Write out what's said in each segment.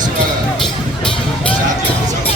140वटा जातिहरू छन्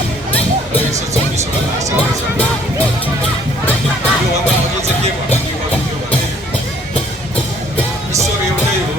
र 126वटा भाषाहरू छन्। योभन्दा अघि चाहिँ के भनिन्थ्यो भने ईश्वर एउटै हो,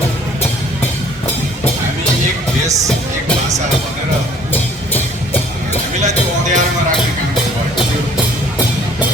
हामी एक देश एक भाषा भनेर हामीलाई त्यो अँध्यारोमा राख्ने काम भएको थियो।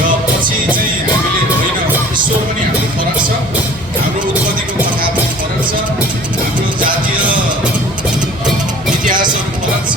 र पछि चाहिँ हामीले होइन, ईश्वर पनि हाम्रो फरक छ, हाम्रो उत्पत्तिको कथा पनि फरक छ, हाम्रो जातीय इतिहासहरू फरक छ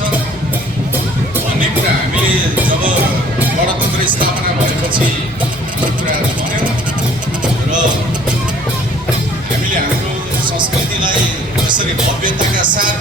भन्ने कुरा हामीले जब गणतन्त्र स्थापना भएपछि यो कुराहरू भन्यौँ र हामीले हाम्रो संस्कृतिलाई यसरी भव्यताका साथ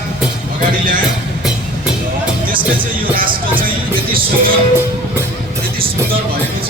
अगाडि ल्यायौँ। त्यसले चाहिँ यो राष्ट्र चाहिँ यति सुन्दर भएको छ।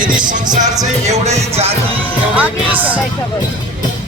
यदि संसार चाहिँ एउटै जाति एउटै देश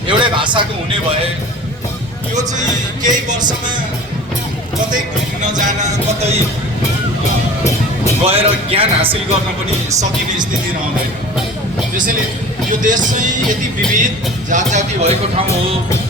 एउटै भाषाको हुने भए यो चाहिँ केही वर्षमा कतै घुम्न जान कतै गएर ज्ञान हासिल गर्न पनि सकिने स्थिति रहँदैन। त्यसैले यो देश चाहिँ यति विविध जाति भएको ठाउँ हो,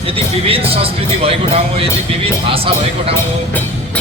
यति विविध संस्कृति भएको ठाउँ हो, यति विविध भाषा भएको ठाउँ हो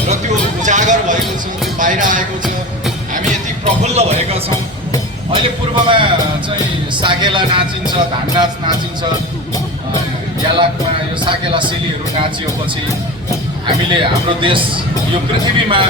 र त्यो उजागर भएको छ, त्यो बाहिर आएको छ। हामी यति प्रफुल्ल भएका छौँ। अहिले पूर्वमा चाहिँ साकेला नाचिन्छ, धान नाच नाचिन्छ, यालाकमा यो साकेला सेलीहरू नाचिएपछि हामीले हाम्रो देश यो पृथ्वीमा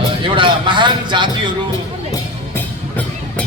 एउटा महान जातिहरू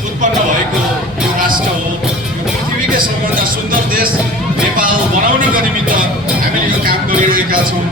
उत्पन्न भएको यो राष्ट्र हो। यो पृथ्वीकै सबभन्दा सुन्दर देश नेपाल बनाउनको निमित्त हामीले यो काम गरिरहेका छौँ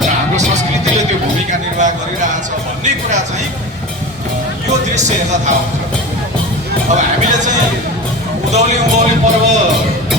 र हाम्रो संस्कृतिले त्यो भूमिका निर्वाह गरिरहेछ भन्ने कुरा चाहिँ यो दृश्य हेर्दा थाहा हुन्छ। अब हामीले चाहिँ उँधौली पर्व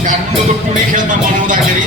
काठमाडौँको टुडी खेलमा मनाउँदाखेरि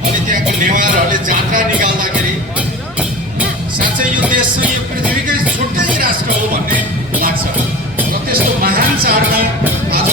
अनि त्यहाँको नेवारहरूले जात्रा निकाल्दाखेरि साँच्चै यो देश चाहिँ यो पृथ्वीकै छुट्टै राष्ट्र हो भन्ने लाग्छ। र त्यस्तो महान चाडमा आज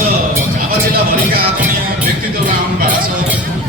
झापा जिल्लाभरिका आदरणीय व्यक्तित्वहरू आउनु भएको छ,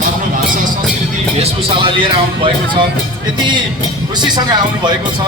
आफ्नो भाषा संस्कृति वेशभूषालाई लिएर आउनुभएको छ, यति खुसीसँग आउनुभएको छ।